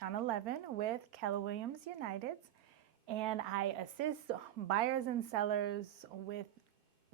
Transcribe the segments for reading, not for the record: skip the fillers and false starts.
ReShawna Leaven with Keller Williams United, and I assist buyers and sellers with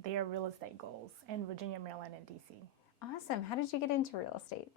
their real estate goals in Virginia, Maryland, and DC. Awesome. How did you get into real estate?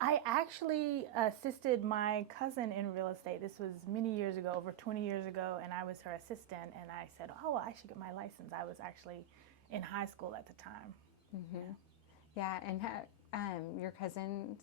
I actually assisted my cousin in real estate. This was many years ago, over 20 years ago, and I was her assistant, and I said, oh, well, I should get my license. I was actually in high school at the time. Mm-hmm. Yeah, and your cousin,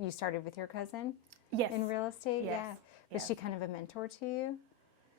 you started with your cousin? Yes. In real estate? Yes. Yeah. Was she kind of a mentor to you?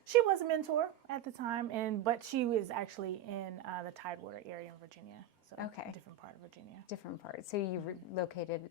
She was a mentor at the time, but she was actually in the Tidewater area in Virginia. So okay. Different part of Virginia. Different part. So you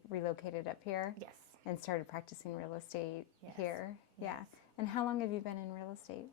relocated up here? Yes. And started practicing real estate here? Yes. Yeah. And how long have you been in real estate?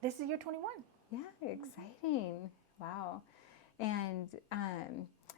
This is year 21. Yeah, exciting. Wow. And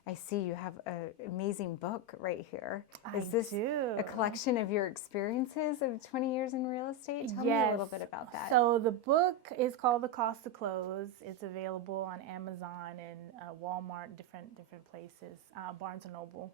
I see you have an amazing book right here. Is this a collection of your experiences of 20 years in real estate? Tell me a little bit about that. So the book is called The Cost to Close. It's available on Amazon and Walmart, different places, Barnes & Noble.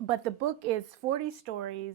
But the book is 40 stories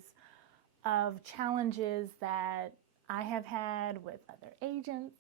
of challenges that I have had with other agents,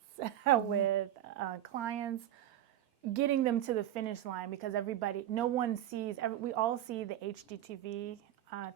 with clients, getting them to the finish line, because no one sees, we all see the HGTV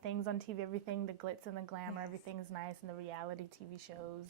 things on TV, everything, the glitz and the glamour, everything's nice, and the reality TV shows.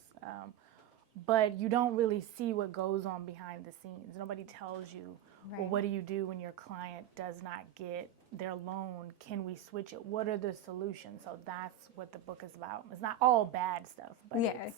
But you don't really see what goes on behind the scenes. Nobody tells you, well, what do you do when your client does not get their loan? Can we switch it? What are the solutions? So that's what the book is about. It's not all bad stuff, but it's,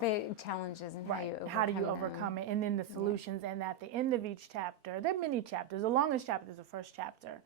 the challenges and how do you overcome it, and then the solutions. And at the end of each chapter, there are many chapters. The longest chapter is the first chapter.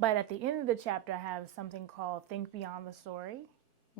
But at the end of the chapter, I have something called Think Beyond the Story.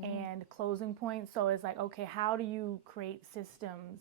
And closing points. So it's like, okay, how do you create systems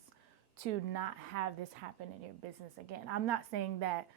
to not have this happen in your business again? I'm not saying that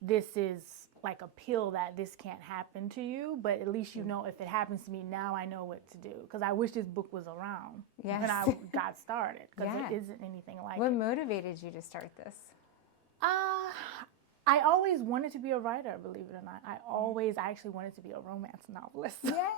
this is like a pill that this can't happen to you, but at least you know, if it happens to me, now I know what to do. Because I wish this book was around when I got started, because it isn't anything like What motivated you to start this? I always wanted to be a writer, believe it or not. I actually wanted to be a romance novelist. Yeah.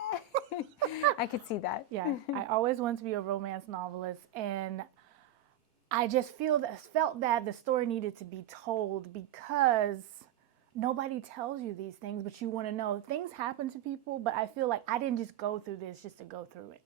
I could see that. Yeah, I always wanted to be a romance novelist, and I just felt that the story needed to be told, because nobody tells you these things, but you want to know. Things happen to people, but I feel like I didn't just go through this just to go through it.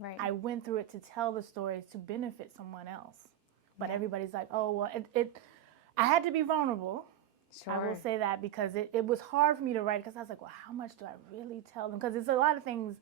Right. I went through it to tell the story to benefit someone else. But everybody's like, oh, well, I had to be vulnerable. Sure. I will say that, because it was hard for me to write, because I was like, well, how much do I really tell them? Because there's a lot of things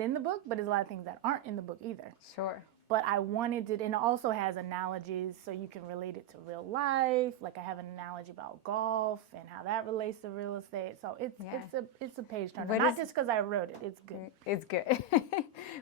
in the book, but there's a lot of things that aren't in the book either. Sure. But I wanted it, and it also has analogies, so you can relate it to real life. Like I have an analogy about golf and how that relates to real estate. So it's a page turner. Not just because I wrote it. It's good. It's good.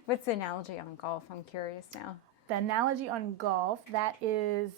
What's the analogy on golf? I'm curious now. The analogy on golf, that is,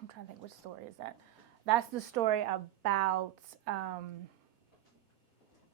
I'm trying to think, which story is that? That's the story about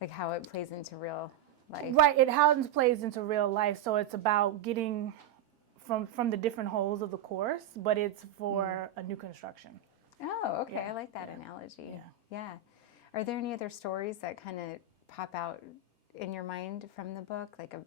like how it plays into real life. Right, how it plays into real life. So it's about getting from the different holes of the course, but it's for a new construction. Oh, okay. I like that analogy. Yeah. Are there any other stories that kind of pop out in your mind from the book, like a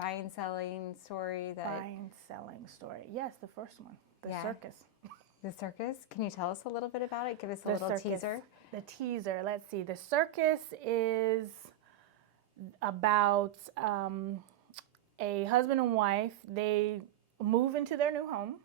buying, selling story? Buying, selling story. Yes, the first one, the circus. The circus? Can you tell us a little bit about it? Give us a little teaser. The teaser. Let's see. The circus is about a husband and wife. They move into their new home.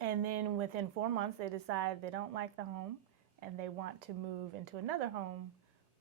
And then within 4 months, they decide they don't like the home and they want to move into another home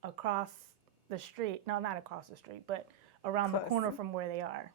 across the street. No, not across the street, but around the corner from where they are.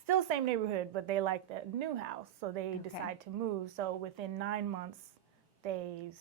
Still same neighborhood, but they like the new house, so they decide to move. So within 9 months, they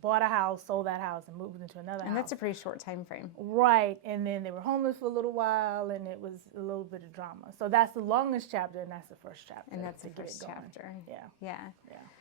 bought a house, sold that house, and moved into another house. And that's a pretty short time frame. Right, and then they were homeless for a little while, and it was a little bit of drama. So that's the longest chapter, and that's the first chapter. And that's the first chapter. Yeah.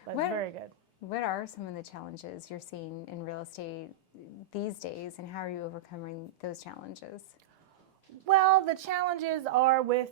But it's very good. What are some of the challenges you're seeing in real estate these days, and how are you overcoming those challenges? Well, the challenges are with,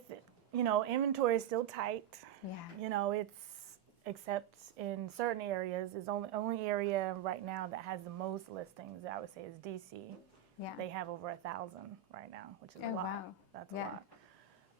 inventory is still tight. Yeah. It's, except in certain areas, is only area right now that has the most listings, I would say, is DC. Yeah. They have over 1,000 right now, which is a lot. Wow. That's a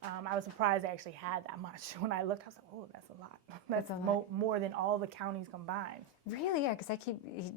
I was surprised they actually had that much. When I looked, I was like, oh, that's a lot. That's a lot. More than all the counties combined. Really? Yeah, because I keep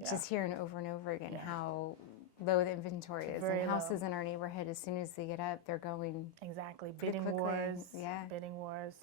just hearing over and over again how low the inventory is. Very and houses low. in our neighborhood, as soon as they get up, they're going Exactly. pretty Bidding quickly. wars. Yeah. Bidding wars.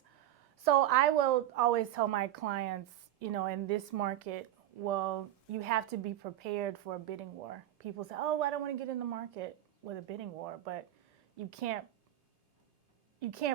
So I will always tell my clients, you know, in this market, well, you have to be prepared for a bidding war. People say, oh, I don't want to get in the market with a bidding war, but you can't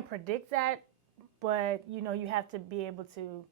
predict that, but you know, you have to be able to,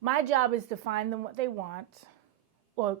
my job is to find them what they want, or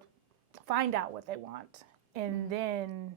find out what they want, and then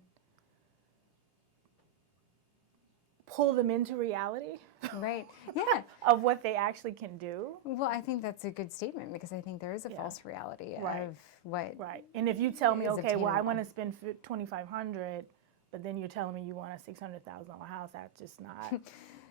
pull them into reality. Right. Yeah. Of what they actually can do. Well, I think that's a good statement, because I think there is a false reality of what. Right. And if you tell me, is okay, well, I obtainable. want to spend $2,500, but then you're telling me you want a $600,000 house, that's just not.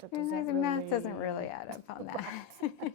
The math doesn't really add up on that.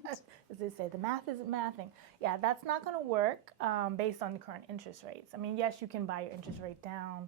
As they say, the math isn't mathing. Yeah, that's not going to work based on the current interest rates. I mean, yes, you can buy your interest rate down,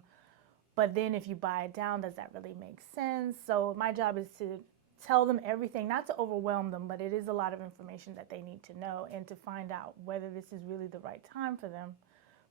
but then if you buy it down, does that really make sense? So my job is to tell them everything, not to overwhelm them, but it is a lot of information that they need to know, and to find out whether this is really the right time for them.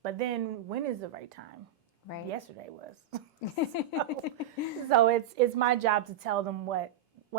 But then, when is the right time? Right. Yesterday was. So it's my job to tell them what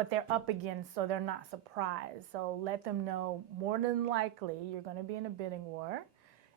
they're up against, so they're not surprised. So let them know, more than likely you're going to be in a bidding war,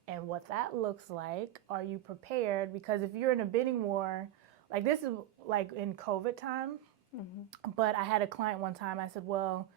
and what that looks like. Are you prepared? Because if you're in a bidding war, like this is like in COVID time. Mm-hmm. But I had a client one time, I said, well,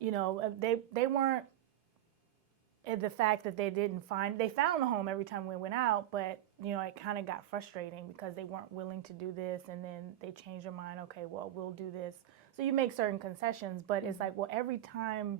you know, they weren't, the fact that they found a home every time we went out, but, you know, it kind of got frustrating because they weren't willing to do this, and then they changed their mind, okay, well, we'll do this. So you make certain concessions, but it's like, well, every time,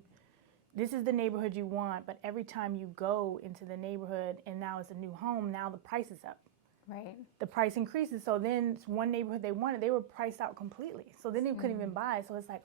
this is the neighborhood you want, but every time you go into the neighborhood and now it's a new home, now the price is up. Right. The price increases. So then it's one neighborhood they wanted, they were priced out completely. So then they couldn't even buy. So it's like,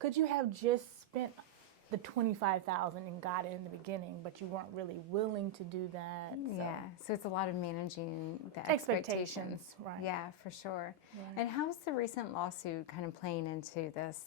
could you have just spent the $25,000 and got it in the beginning, but you weren't really willing to do that? So. Yeah. So it's a lot of managing the Expectations. Right. Yeah, for sure. Yeah. And how's the recent lawsuit kind of playing into this,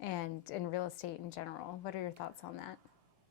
and in real estate in general? What are your thoughts on that?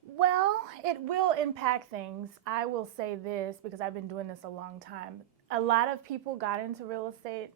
Well, it will impact things. I will say this, because I've been doing this a long time. A lot of people got into real estate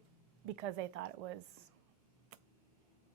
because they thought it was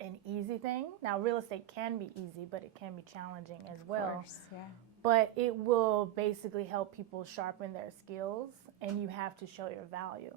an easy thing. Now, real estate can be easy, but it can be challenging as well. Of course, yeah. But it will basically help people sharpen their skills, and you have to show your value.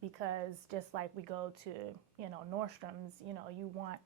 Because just like we go to, you know, Nordstrom's, you know, you want,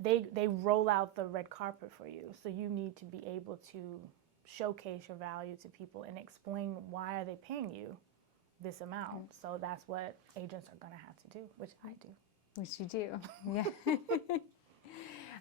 they roll out the red carpet for you. So you need to be able to showcase your value to people and explain, why are they paying you this amount? So that's what agents are going to have to do, which I do. Which you do, yeah.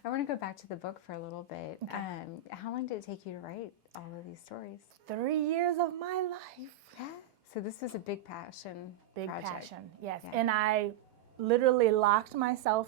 I want to go back to the book for a little bit. Okay. How long did it take you to write all of these stories? 3 years of my life. Yeah. So this was a big passion. Big project. passion, yes. Yeah. And I literally locked myself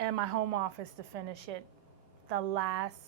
in my home office to finish it the last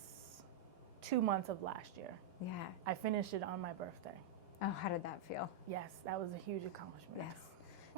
2 months of last year. Yeah. I finished it on my birthday. Oh, how did that feel? Yes, that was a huge accomplishment. Yes.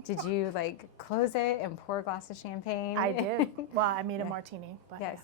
Did you like close it and pour a glass of champagne? I did. Well, I made a martini. But yes.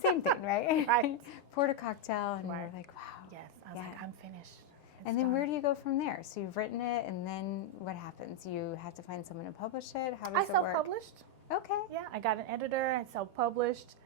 Same thing, right? Right. Poured a cocktail and Right. you were like, wow. Yes, I was like, I'm finished. And then where do you go from there? So you've written it, and then what happens? You have to find someone to publish it? How does it work? I self-published. Okay. Yeah, I got an editor. I self-published.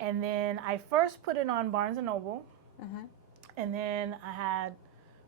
And then I first put it on Barnes & Noble. Uh-huh. And then I had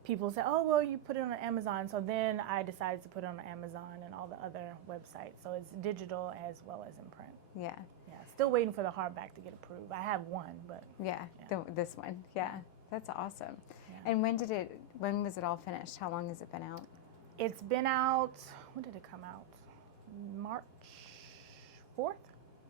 people say, oh, well, you put it on Amazon. So then I decided to put it on Amazon and all the other websites. So it's digital as well as in print. Yeah. Yeah, still waiting for the hardback to get approved. I have one, but. Yeah, this one. Yeah, that's awesome. Yeah. And when was it all finished? How long has it been out? It's been out, when did it come out? March 4th?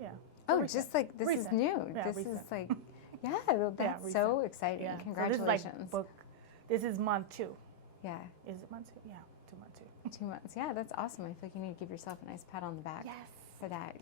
Yeah. Oh, recent. just like, this is Recent. new. Yeah, this recent. is like, yeah, that's recent. so exciting. Yeah. Congratulations. So this is like book, this is month 2. Yeah. Is it month 2? Yeah, 2 month 2. 2 months. Yeah, that's awesome. I feel like you need to give yourself a nice pat on the back Yes. for that.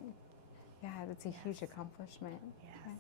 Yeah, that's a huge accomplishment. Yes. Okay.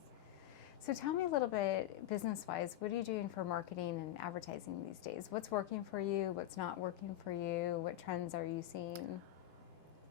So tell me a little bit, business-wise, what are you doing for marketing and advertising these days? What's working for you? What's not working for you? What trends are you seeing?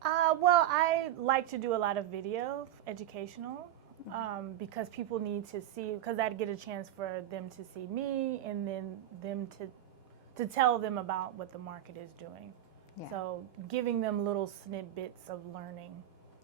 Well, I like to do a lot of video, educational, because people need to see, because I'd get a chance for them to see me and then them to tell them about what the market is doing. Yeah. So giving them little snippets of learning.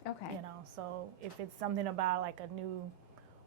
Okay. You know, so if it's something about like a new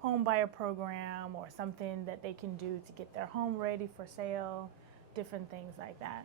home buyer program or something that they can do to get their home ready for sale, different things like that.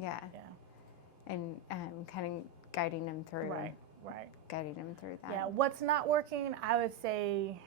Yeah. Yeah. And kind of guiding them through. Right. Guiding them through that. Yeah. What's not working, I would say,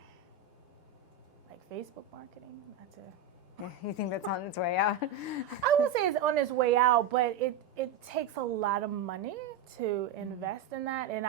like Facebook marketing. That's a. Yeah, you think that's on its way out? I would say it's on its way out, but it takes a lot of money to invest in that, and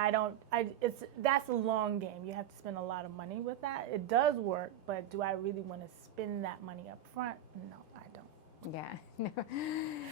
that's a long game. You have to spend a lot of money with that. It does work, but do I really want to spend that money up front? No, I don't. Yeah.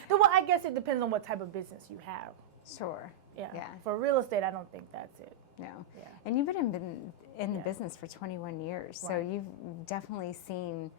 Well, I guess it depends on what type of business you have. Sure. Yeah. Yeah. For real estate, I don't think that's it. No. Yeah. And you've been in the business for 21 years, so Right. you've definitely seen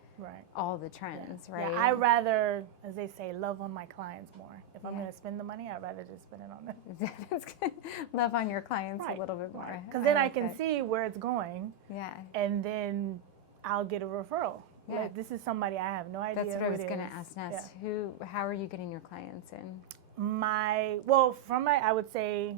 all the trends, right? Yeah, I rather, as they say, love on my clients more. If I'm going to spend the money, I'd rather just spend it on them. That's good. Love on your clients a little bit more. Because then I can see where it's going. Yeah. And then I'll get a referral. Yeah. Like, this is somebody I have no idea. That's what I was going to ask next. Yeah. How are you getting your clients in? I would say,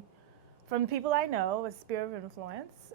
from the people I know, a sphere of influence.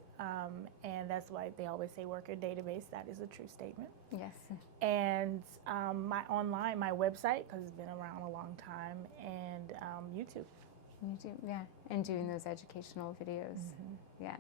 And that's why they always say work your database. That is a true statement. Yes. And my website, because it's been around a long time, and YouTube. Yeah, and doing those educational videos. Mm-hmm. Yeah.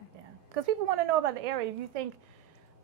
Because people want to know about the area. If you think,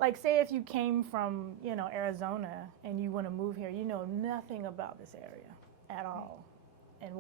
like, say if you came from, Arizona and you want to move here, you know nothing about this area at all. And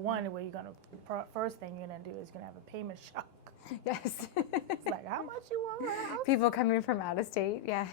first thing you're gonna do is gonna have a payment shock. Yes. It's like, how much you want for a house? People coming from out of state, yeah.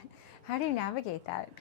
How do you navigate that?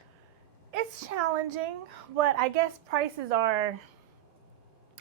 It's challenging, but I guess prices are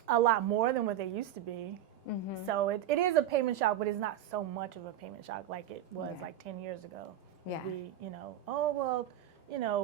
a lot more than what they used to be. Mm-hmm. So it is a payment shock, but it's not so much of a payment shock like it was like 10 years ago. Yeah.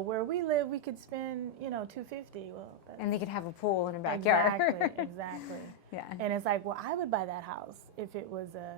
Where we live, we could spend, $250. Well, and they could have a pool in a backyard. Exactly. Yeah. And it's like, well, I would buy that house if it was a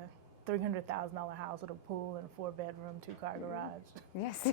$300,000 house with a pool and a 4-bedroom, 2-car garage. Yes.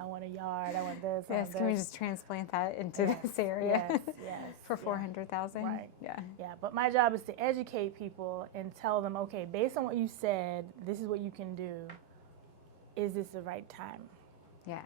I want a yard. I want this. Yes. Can we just transplant that into this area? Yes. For $400,000. Right. Yeah. Yeah. But my job is to educate people and tell them, okay, based on what you said, this is what you can do. Is this the right time? Yeah.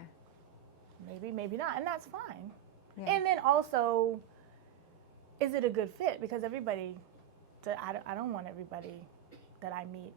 Maybe, maybe not, and that's fine. Yeah. And then also, is it a good fit? Because I don't want everybody that I meet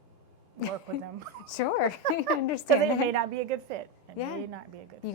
work with them. Sure, I understand. Because it may not be a good fit. It may not be a good fit.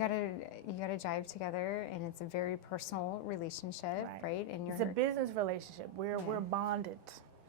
You gotta jive together, and it's a very personal relationship, right? And it's a business relationship. We're bonded.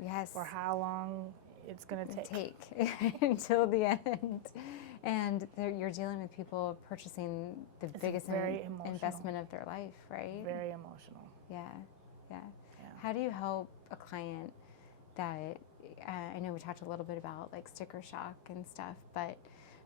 Yes. For how long it's going to take until the end. And you're dealing with people purchasing the biggest investment of their life, right? Very emotional. Yeah. How do you help a client that, I know we talked a little bit about like sticker shock and stuff, but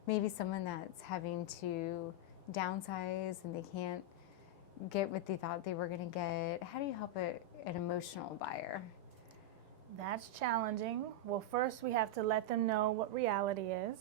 maybe someone that's having to downsize and they can't get what they thought they were going to get. How do you help an emotional buyer? That's challenging. Well, first we have to let them know what reality is.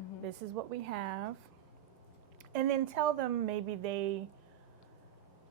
Mm-hmm. This is what we have. And then tell them maybe they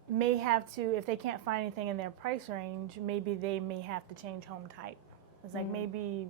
may have to, if they can't find anything in their price range, maybe they may have to change home type. It's like maybe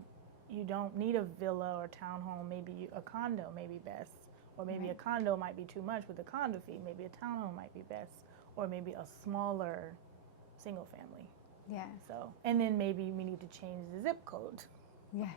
you don't need a villa or townhome, maybe a condo may be best. Or maybe a condo might be too much with the condo fee. Maybe a townhome might be best. Or maybe a smaller single family. Yeah. So, and then maybe we need to change the zip code. Yeah.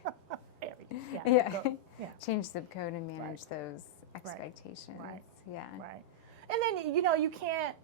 Zip code. Change zip code and manage those expectations. Right. Yeah. Right. And then, you can't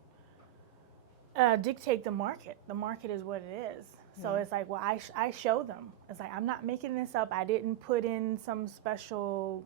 dictate the market. The market is what it is. So it's like, well, I show them. It's like, I'm not making this up. I didn't put in some special,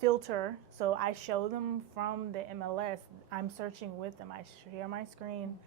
filter. So I show them from the MLS. I'm searching with them. I share my screen.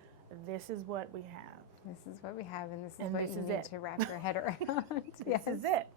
This is what we have. This is what we have, and this is and what this you is need it. to wrap your head around. This is it.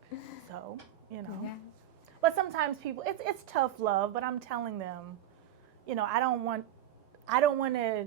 So, Yeah. But sometimes people, it's tough love, but I'm telling them, I don't want to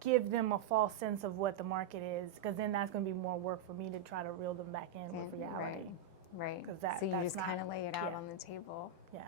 give them a false sense of what the market is, because then that's going to be more work for me to try to reel them back in with reality. Right. That, so you just kind of lay it out on the table. Yeah.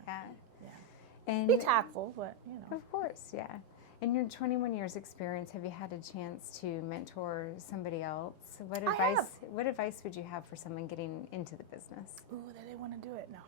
And be tactful, but Of course, yeah. In your 21 years experience, have you had a chance to mentor somebody else? What advice would you have for someone getting into the business? Ooh, that they want to do it? No.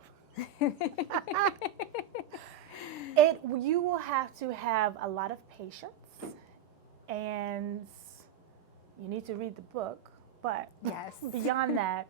You will have to have a lot of patience, and you need to read the book. But yes, beyond that,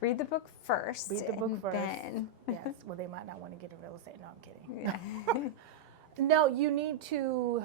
read the book first. Read the book first. Then. Yes. Well, they might not want to get into real estate. No, I'm kidding. Yeah. No, you need to.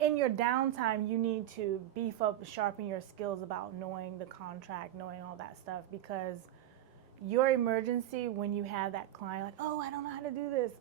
In your downtime, you need to beef up, sharpen your skills about knowing the contract, knowing all that stuff, because your emergency when you have that client like, oh, I don't know how to do this,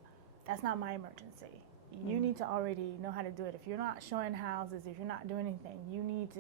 that's not my emergency. You need to already know how to do it. If you're not showing houses, if you're not doing anything, you need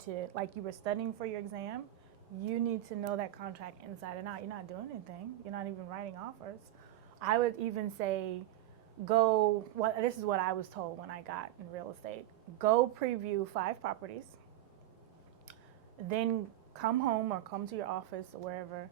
to, like you were studying for your exam, you need to know that contract inside and out. You're not doing anything. You're not even writing offers. I would even say, this is what I was told when I got in real estate. Go preview 5 properties, then come home or come to your office or wherever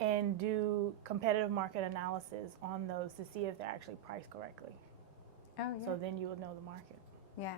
and do competitive market analysis on those to see if they're actually priced correctly. Oh, yeah. So then you will know the market. Yeah.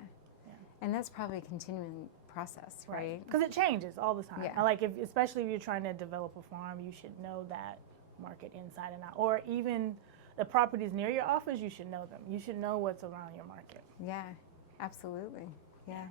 And that's probably a continuing process, right? Because it changes all the time. Yeah. Like especially if you're trying to develop a farm, you should know that market inside and out. Or even the properties near your office, you should know them. You should know what's around your market. Yeah, absolutely. Yeah.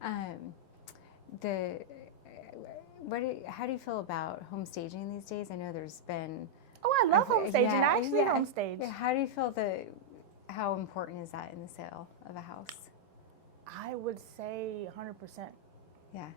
How do you feel about home staging these days? I know there's been. Oh, I love home staging. I actually home stage. How do you feel how important is that in the sale of a house? I would say 100%. Yeah.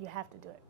You have to do it.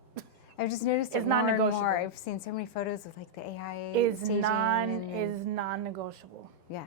I've just noticed it's more and non-negotiable. more. I've seen so many photos with like the AI staging. Is non-negotiable. Yeah.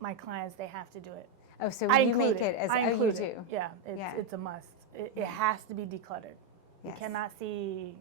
My clients, they have to do it. Oh, so you make it as you do. Yeah, it's a must. It has to be decluttered. You cannot see,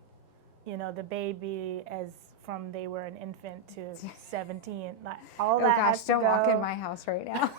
the baby as from they were an infant to 17. Like all that. Oh gosh, has to don't go. walk in my house right now.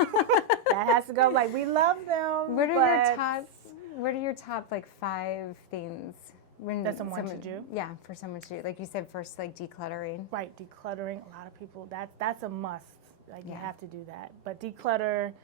That has to go. Like we love them. What are your top like 5 things that someone should do? Yeah, for someone to do. Like you said, first like decluttering. Right, decluttering. A lot of people that's a must. Like you have to do that. But declutter,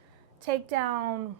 take down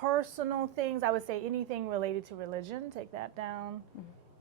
personal things. I would say anything related to religion, take that down.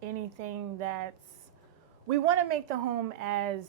Anything we want to make the home as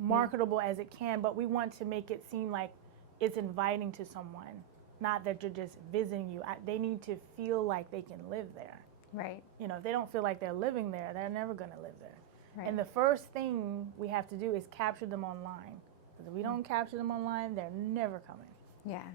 marketable as it can, but we want to make it seem like it's inviting to someone, not that you're just visiting you. They need to feel like they can live there. Right. If they don't feel like they're living there, they're never going to live there. Right. And the first thing we have to do is capture them online. Because if we don't capture them online, they're never coming. Yeah.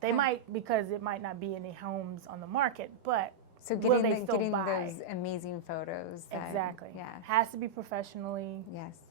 They might, because it might not be any homes on the market, but so getting those amazing photos. Exactly. Yeah. Has to be professionally. Yes.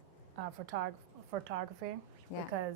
Photography. Yeah. Because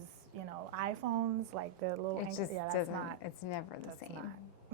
iPhones, like the little. It just doesn't. It's never the same.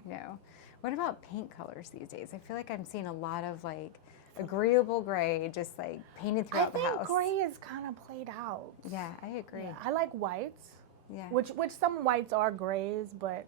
No. What about paint colors these days? I feel like I'm seeing a lot of like agreeable gray, just like painted throughout the house. I think gray is kind of played out. Yeah, I agree. Yeah, I like whites. Yeah. Which some whites are grays, but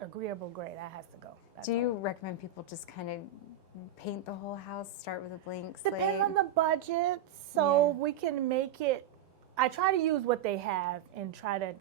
agreeable gray, that has to go. Do you recommend people just kind of paint the whole house, start with a blank slate? Depends on the budget, so we can make it. I try to use what they have and try to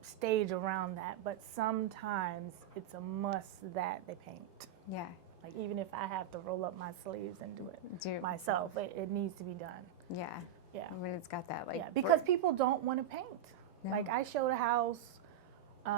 stage around that, but sometimes it's a must that they paint. Yeah. Like even if I have to roll up my sleeves and do it myself, it needs to be done. Yeah. Yeah. When it's got that like. Yeah, because people don't want to paint. No. Like I showed a house,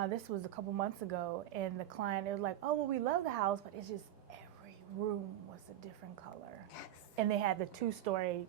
this was a couple months ago, and the client, it was like, oh, well, we love the house, but it's just every room was a different color. Yes. And they had the 2-story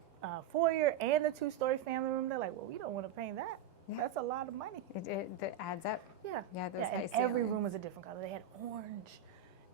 foyer and the 2-story family room. They're like, well, we don't want to paint that. Yeah. That's a lot of money. It adds up. Yeah. Yeah, those and every room was a different color. They had orange,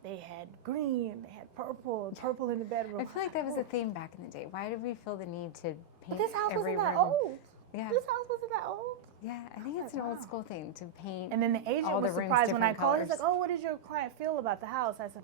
they had green, they had purple in the bedroom. I feel like that was a theme back in the day. Why did we feel the need to paint but this house every wasn't room? that old. Yeah. This house wasn't that old. Yeah, I think it's an old school thing to paint. And then the agent all was the rooms surprised when I called. colors. He's like, oh, what does your client feel about the house? I said,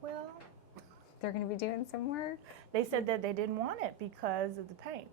well. They're going to be doing some work? They said that they didn't want it because of the paint.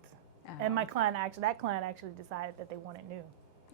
And that client actually decided that they wanted new.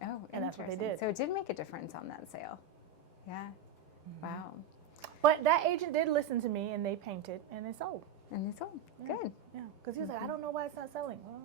Oh, and that's what they did. So it did make a difference on that sale. Yeah. Wow. But that agent did listen to me, and they painted, and it sold. And they sold. Good. Yeah, because he was like, I don't know why it's not selling. Well,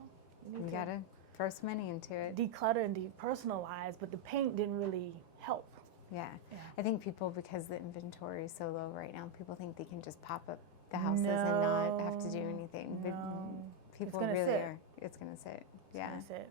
You got to throw some money into it. Declutter and depersonalize, but the paint didn't really help. Yeah. I think people, because the inventory is so low right now, people think they can just pop up the houses and not have to do anything. But people really are. It's going to sit. Yeah. It's gonna sit.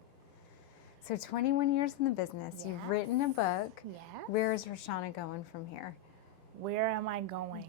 So 21 years in the business. Yes. You've written a book. Yes. Where is ReShawna going from here? Where am I going?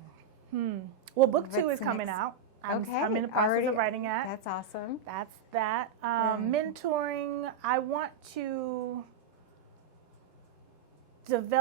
Well, book 2 is coming out. I'm in the process of writing it. That's awesome. That's that. Mentoring, I want to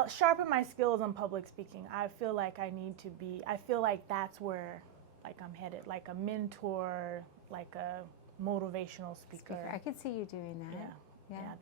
sharpen my skills on public speaking. I feel like I feel like that's where I'm headed, like a mentor, like a motivational speaker. I could see you doing that. Yeah,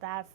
that's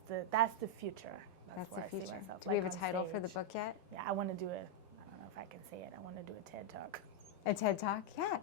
the future. That's where the I see future. myself, Do we have a on title for the stage. book yet? Yeah, I want to do it. I don't know if I can say it. I want to do a TED Talk. A TED Talk? Yeah.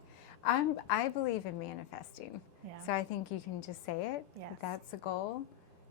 I believe in manifesting. Yeah. So I think you can just say it. Yes. That's a goal.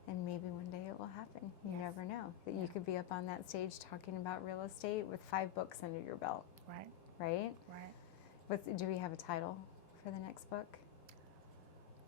And maybe one day it will happen. You never know. That you could be up on that stage talking about real estate with 5 books under your belt. Right. Right? Right. Do we have a title for the next book?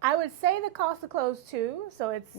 I would say The Cost to Close too. So it's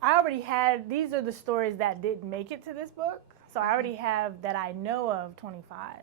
I already had, these are the stories that didn't make it to this book. So I already have, that I know of, 25.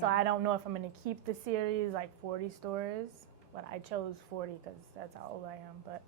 So I don't know if I'm going to keep the series, like 40 stories, but I chose 40 because that's how old I am. But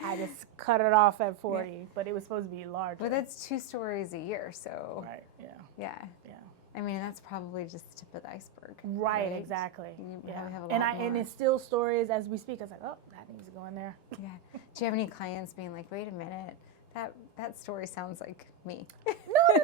I just cut it off at 40, but it was supposed to be larger. Well, that's 2 stories a year, so. Right, yeah. Yeah. Yeah. I mean, that's probably just the tip of the iceberg. Right, exactly. You yeah. probably have a lot more. And it's still stories as we speak. I was like, oh, that needs to go in there. Yeah. Do you have any clients being like, wait a minute, that story sounds like me?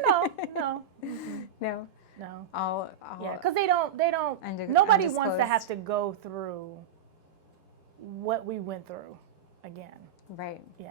No. No. No. Yeah, because they don't. Nobody wants to have to go through what we went through again. Right. Yeah,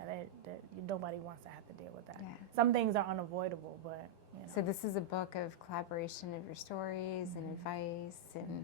nobody wants to have to deal with that. Yeah. Some things are unavoidable, but So this is a book of collaboration of your stories and advice and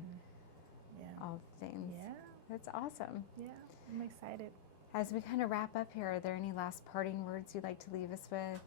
all the things. Yeah. That's awesome. Yeah, I'm excited. As we kind of wrap up here, are there any last parting words you'd like to leave us with?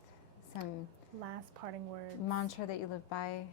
Some last parting words. Mantra that you live by?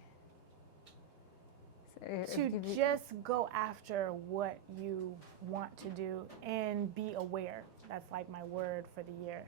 To just go after what you want to do and be aware. That's like my word for the year.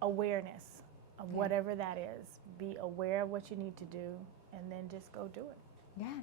Awareness of whatever that is. Be aware of what you need to do and then just go do it. Yeah.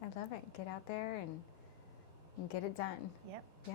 I love it. Get out there and get it done. Yep. Yeah.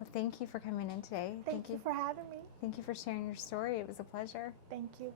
Well, thank you for coming in today. Thank you for having me. Thank you for sharing your story. It was a pleasure. Thank you.